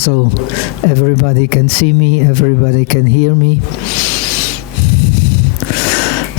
So everybody can see me, everybody can hear me.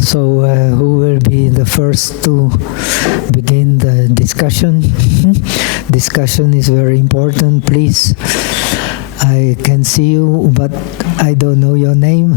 So who will be the first to begin the discussion? Discussion is very important, please. I can see you, but I don't know your name.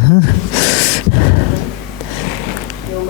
Your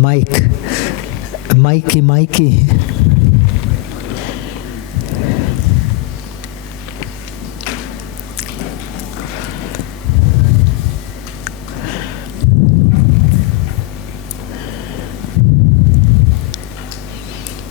Mike. Mikey.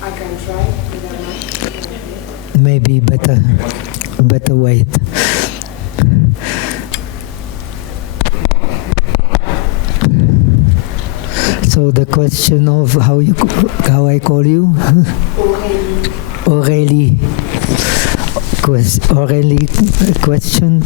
I can try. Maybe better wait. So the question of how I call you? Aurélie. Aurélie, question.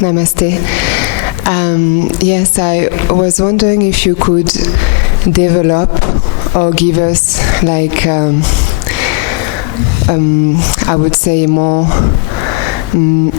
Namaste. Yes, I was wondering if you could develop or give us, like, I would say more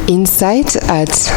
insight at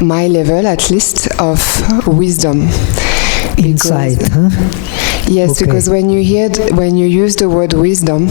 my level, at least, of wisdom. Insight, huh? Yes, okay. Because when you use the word wisdom,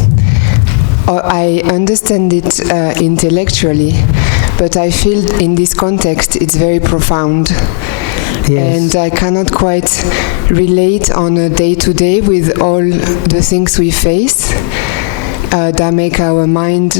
I understand it intellectually, but I feel in this context it's very profound. Yes. And I cannot quite relate on a day-to-day with all the things we face that make our mind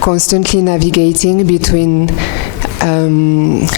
constantly navigating between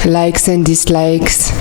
likes and dislikes,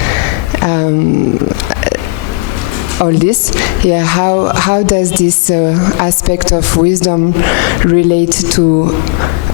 all this. Yeah, how does this aspect of wisdom relate to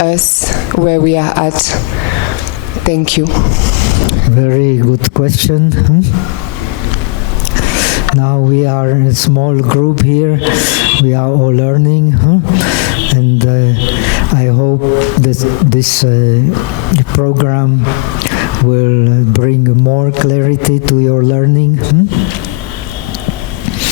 us where we are at? Thank you. Very good question. Now we are in a small group here. We are all learning, and I hope that this program will bring more clarity to your learning.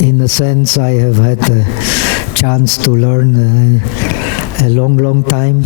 In a sense, I have had a chance to learn a long time.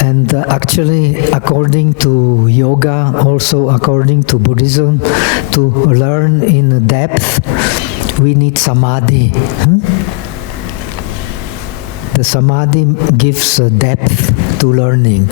And actually, according to yoga, also according to Buddhism, to learn in depth, we need samadhi. The samadhi gives depth to learning.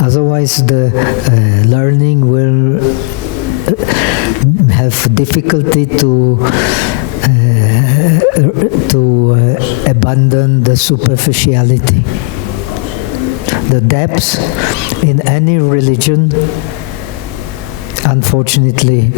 Otherwise, the learning will have difficulty to abandon the superficiality. The depths in any religion, unfortunately,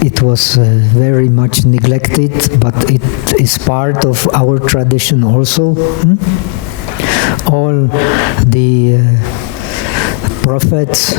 it was very much neglected, but it is part of our tradition also. All the prophets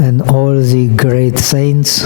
and all the great saints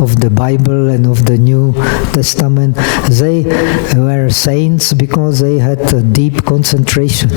of the Bible and of the New Testament, they were saints because they had a deep concentration.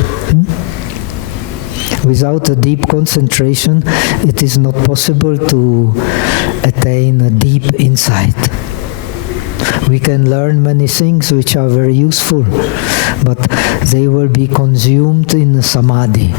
Without a deep concentration, it is not possible to attain a deep insight. We can learn many things which are very useful, but they will be consumed in samadhi.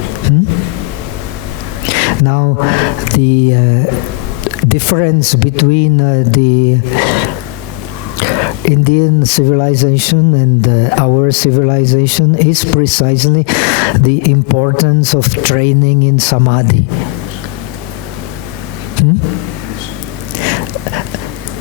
Now, the difference between the Indian civilization and our civilization is precisely the importance of training in samadhi.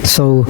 So,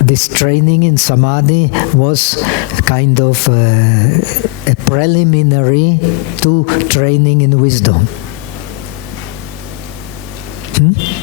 this training in samadhi was kind of a preliminary to training in wisdom.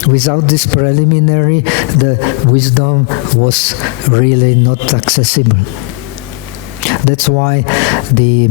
Without this preliminary, the wisdom was really not accessible. That's why the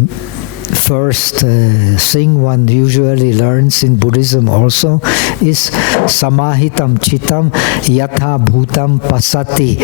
first thing one usually learns in Buddhism also is samahitam chitam yatha bhutam pasati,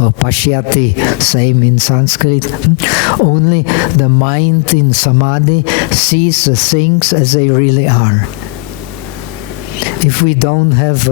or pashyati, same in Sanskrit. Only the mind in samadhi sees the things as they really are. If we don't have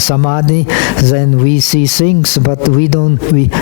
samadhi, then we see things, but we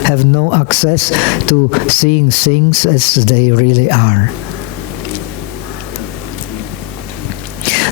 have no access to seeing things as they really are.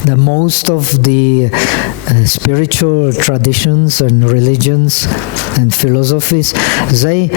The most of the spiritual traditions and religions and philosophies, they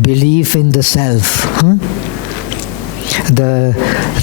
believe in the self. The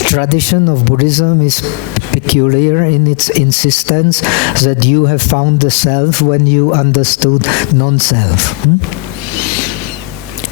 tradition of Buddhism is peculiar in its insistence that you have found the self when you understood non-self.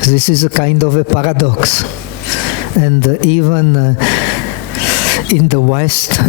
This is a kind of a paradox. And even in the West,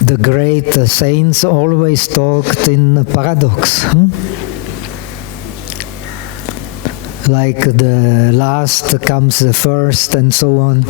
the great saints always talked in paradox. Like the last comes the first and so on.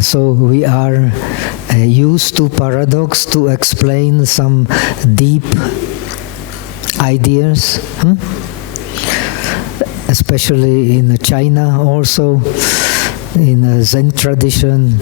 So we are used to paradox to explain some deep ideas, especially in China, also in Zen tradition,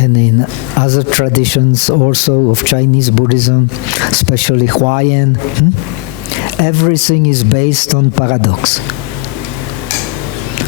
and in other traditions also of Chinese Buddhism, especially Huayan. Everything is based on paradox.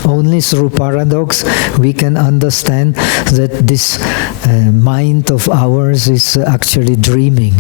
Only through paradox we can understand that this mind of ours is actually dreaming.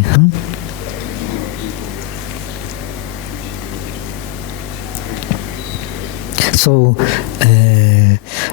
So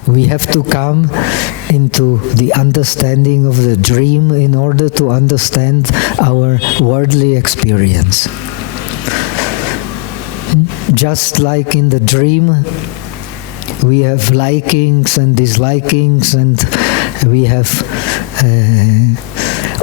we have to come into the understanding of the dream in order to understand our worldly experience. Just like in the dream, we have likings and dislikings, and we have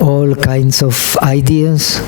all kinds of ideas,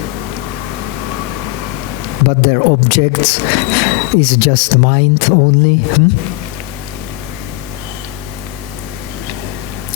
but their objects is just mind only.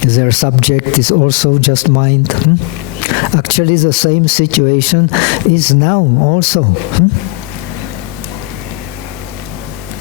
Their subject is also just mind. Actually, the same situation is now also.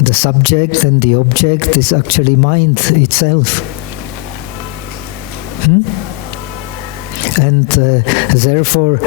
The subject and the object is actually mind itself. And therefore,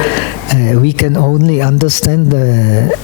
we can only understand the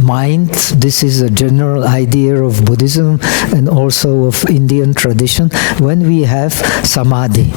mind. This is a general idea of Buddhism and also of Indian tradition, when we have samadhi.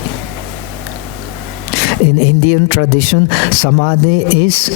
In Indian tradition, samadhi is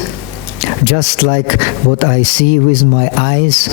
just like what I see with my eyes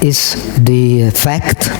is the fact.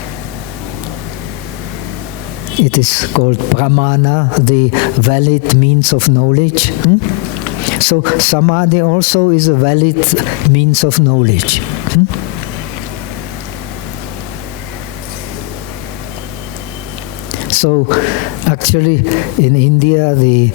It is called pramana, the valid means of knowledge. So samadhi also is a valid means of knowledge. So actually in India the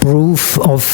proof of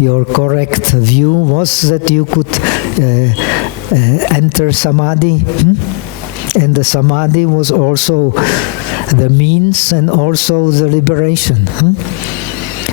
your correct view was that you could enter samadhi, and the samadhi was also the means and also the liberation.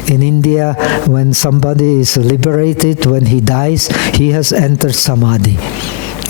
In India, when somebody is liberated, when he dies, he has entered samadhi.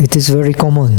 It is very common.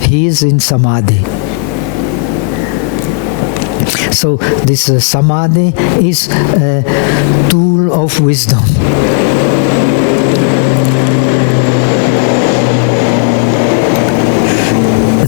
He is in samadhi. So this samadhi is a tool of wisdom.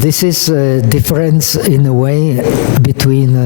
This is a difference in a way between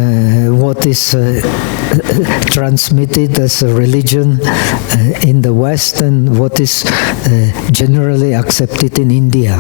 what is transmitted as a religion in the West and what is generally accepted in India.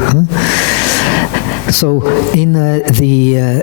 So in the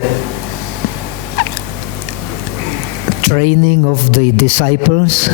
training of the disciples,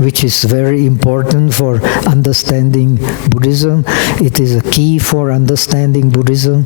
which is very important for understanding Buddhism. It is a key for understanding Buddhism.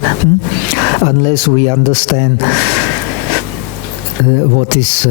Unless we understand what is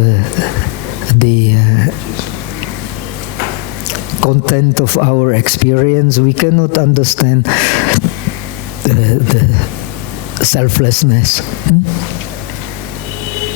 the content of our experience, we cannot understand the selflessness.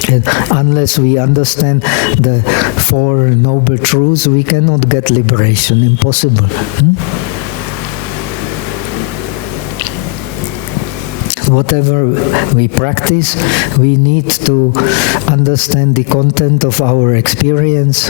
And unless we understand the Four Noble Truths, we cannot get liberation. Impossible. whatever we practice, we need to understand the content of our experience,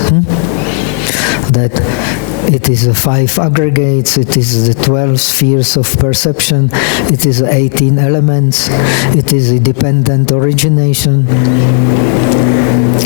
that it is the 5 aggregates, it is the 12 spheres of perception, it is the 18 elements, it is the dependent origination.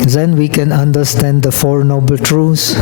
Then we can understand the 4 noble truths.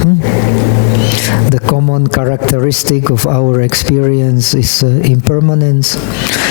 The common characteristic of our experience is impermanence.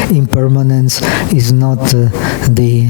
Impermanence is not the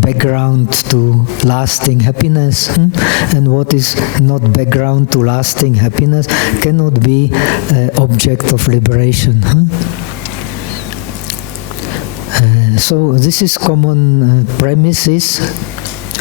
background to lasting happiness. And what is not background to lasting happiness cannot be object of liberation. So this is common premises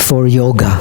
for yoga.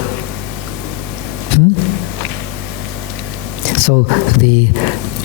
So the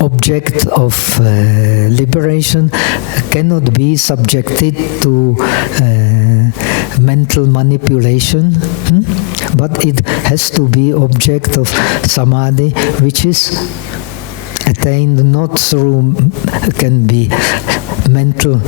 object of liberation cannot be subjected to mental manipulation, but it has to be object of samadhi, which is attained not through, can be mental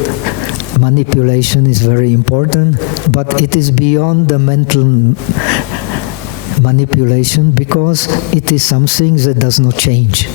manipulation is very important, but it is beyond the mental manipulation because it is something that does not change.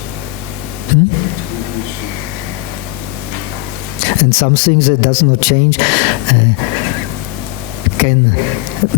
And something that does not change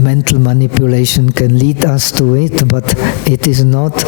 mental manipulation can lead us to it, but it is not,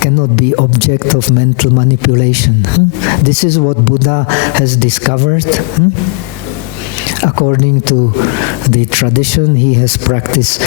cannot be object of mental manipulation. This is what Buddha has discovered. According to the tradition, he has practiced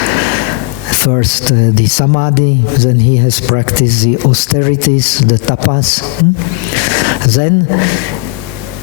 first the samadhi, then he has practiced the austerities, the tapas. Then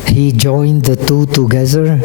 he joined the two together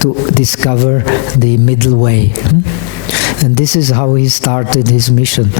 to discover the middle way. And this is how he started his mission.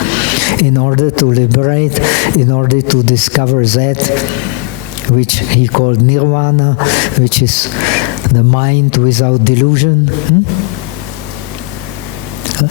In order to liberate, in order to discover that which he called nirvana, which is the mind without delusion,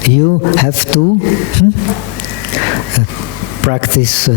you have to practice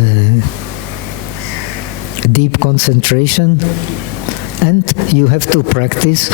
deep concentration, and you have to practice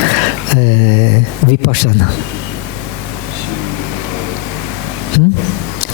vipassana.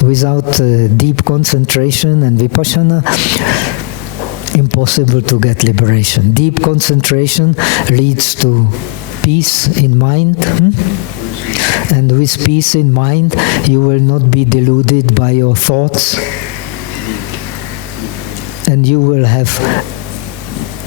Without deep concentration and vipassana, impossible to get liberation. Deep concentration leads to peace in mind, and with peace in mind, you will not be deluded by your thoughts, and you will have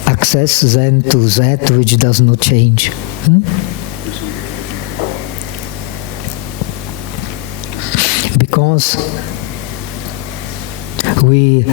access then to that which does not change. Because we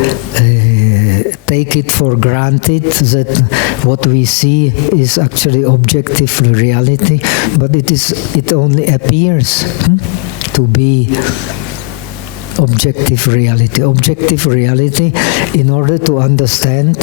take it for granted that what we see is actually objective reality, but it only appears to be objective reality. Objective reality, in order to understand,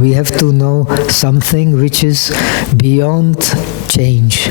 we have to know something which is beyond change.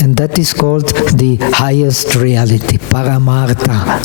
And that is called the highest reality, Paramartha.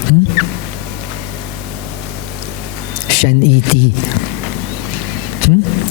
Shen iti.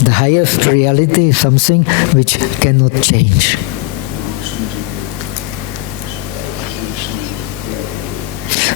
The highest reality is something which cannot change.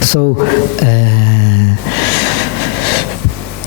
So,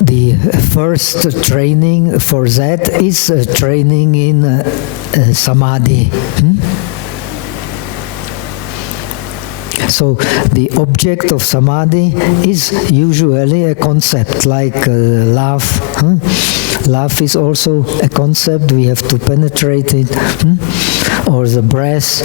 the first training for that is training in samadhi. So the object of samadhi is usually a concept like love. Love is also a concept, we have to penetrate it. Or the breath.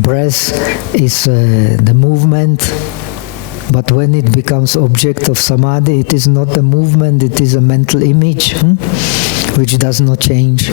Breath is the movement. But when it becomes object of samadhi, it is not a movement, it is a mental image, which does not change.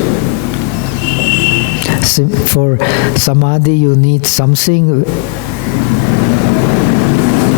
For samadhi, you need something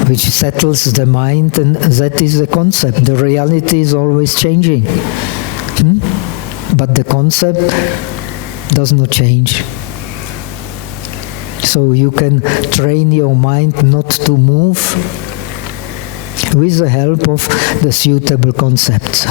which settles the mind, and that is the concept. The reality is always changing. But the concept does not change. So you can train your mind not to move with the help of the suitable concepts.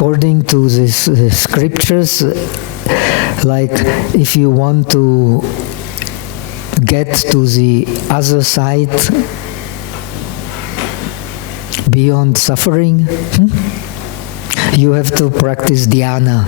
according to these scriptures, like if you want to get to the other side beyond suffering, you have to practice dhyana.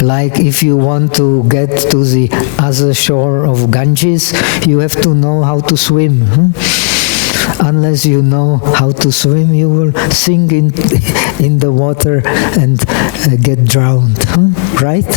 Like if you want to get to the other shore of Ganges, you have to know how to swim. Unless you know how to swim, you will sink in the water and get drowned, right?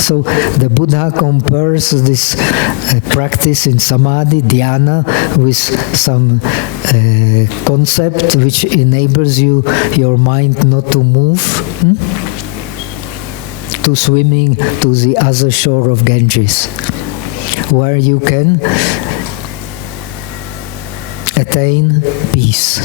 So the Buddha compares this practice in samadhi, dhyana, with some concept which enables your mind not to move, to swimming to the other shore of Ganges, where you can attain peace,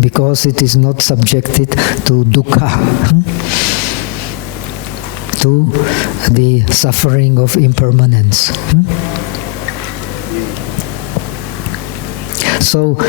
because it is not subjected to dukkha, to the suffering of impermanence. So,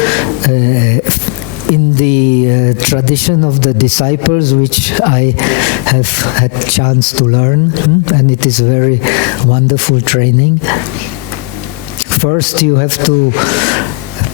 in the tradition of the disciples, which I have had chance to learn, and it is very wonderful training. First, you have to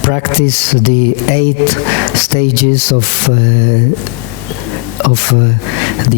practice the 8 stages of the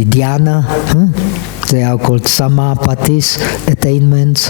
dhyana. They are called samapatis, attainments.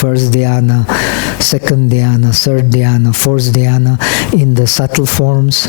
First dhyana, second dhyana, third dhyana, fourth dhyana in the subtle forms.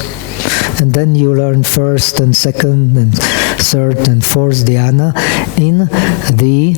And then you learn first and second and third and fourth dhyana in the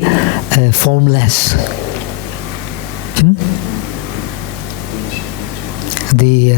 formless. The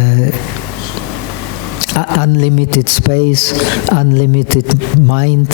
unlimited space, unlimited mind,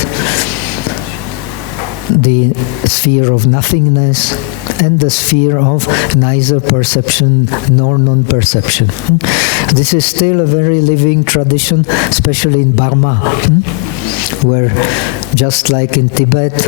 the sphere of nothingness, and the sphere of neither perception nor non-perception. This is still a very living tradition, especially in Burma, where, just like in Tibet,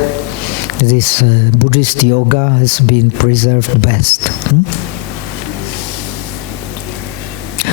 this Buddhist yoga has been preserved best.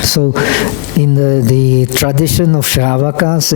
So, in the tradition of Shravakas,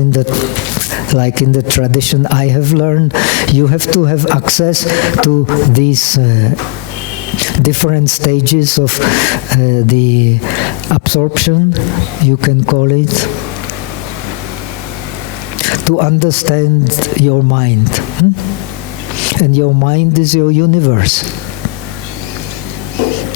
like in the tradition I have learned, you have to have access to these different stages of the absorption, you can call it, to understand your mind. And your mind is your universe.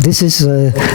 This is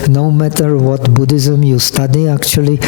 no matter what Buddhism you study, actually,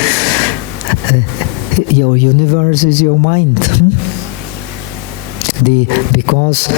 your universe is your mind. Because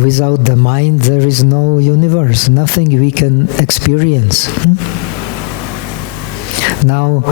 without the mind there is no universe, nothing we can experience. Now,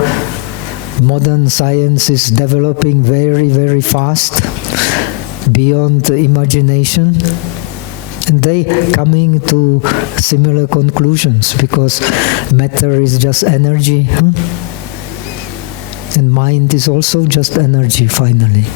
modern science is developing very, very fast, beyond imagination. And they coming to similar conclusions, because matter is just energy, and mind is also just energy, finally.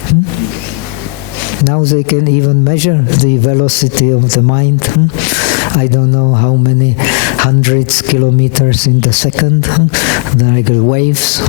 Now they can even measure the velocity of the mind. I don't know how many hundreds kilometers in the second, like waves.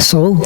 So,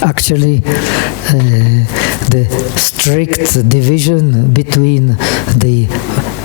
actually, the strict division between the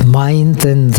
mind and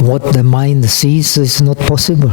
what the mind sees is not possible.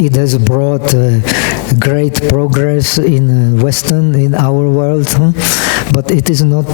It has brought great progress in our world, but it is not,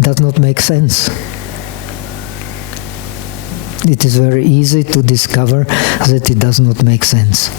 does not make sense. It is very easy to discover that it does not make sense.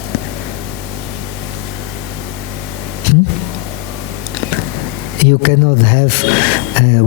You cannot have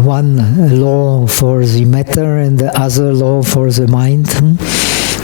one law for the matter and the other law for the mind,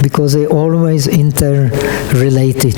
because they always interrelated.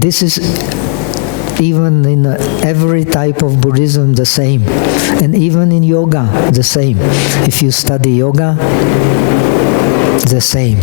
This is even in every type of Buddhism the same, and even in yoga the same. If you study yoga, the same.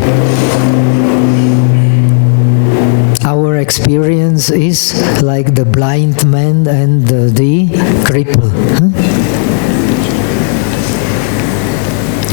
Our experience is like the blind man and the cripple.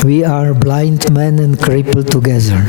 We are blind man and cripple together.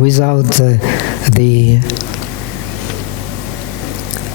Without the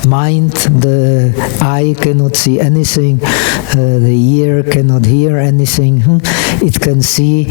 mind, the eye cannot see anything, the ear cannot hear anything. It can see.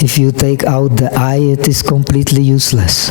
If you take out the eye, it is completely useless.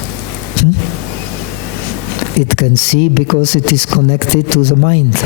It can see because it is connected to the mind.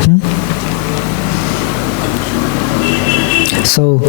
So,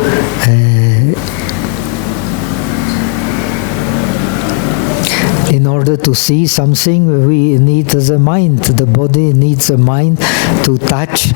in order to see something, we need the mind. The body needs a mind to touch,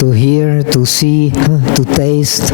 to hear, to see, to taste,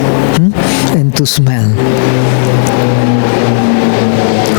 and to smell.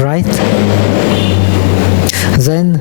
Right? Then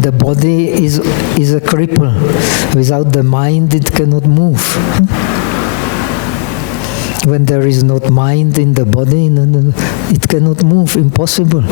the body is a cripple. Without the mind, it cannot move. When there is not mind in the body, it cannot move, impossible.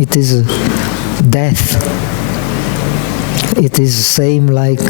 It is death. It is the same like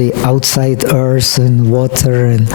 the outside earth and water. And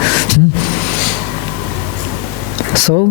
so,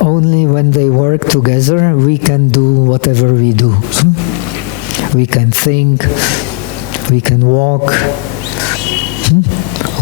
only when they work together, we can do whatever we do. We can think, we can walk,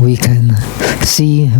we can see,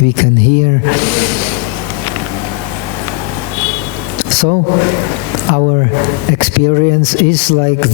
we can hear. So our experience is like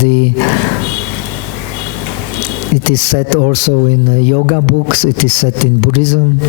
it is said also in yoga books, it is said in Buddhism.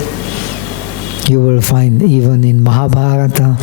You will find even in Mahabharata,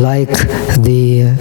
like the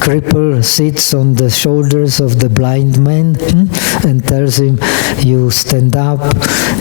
cripple sits on the shoulders of the blind man and tells him, you stand up,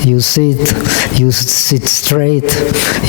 you sit straight,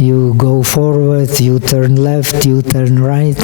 you go forward, you turn left, you turn right.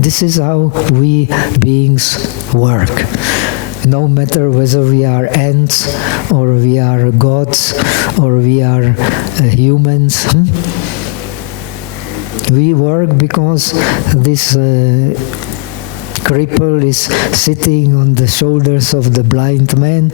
This is how we beings work. No matter whether we are ants, or we are gods, or we are humans. We work because this cripple is sitting on the shoulders of the blind man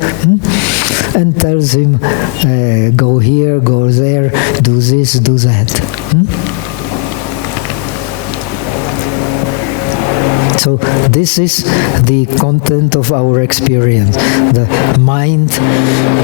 and tells him, go here, go there, do this, do that. So this is the content of our experience, the mind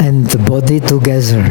and the body together.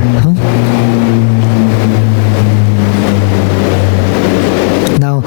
Now,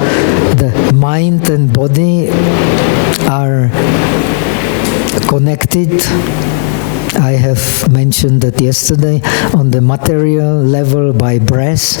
the mind and body are connected. I have mentioned that yesterday, on the material level by breath.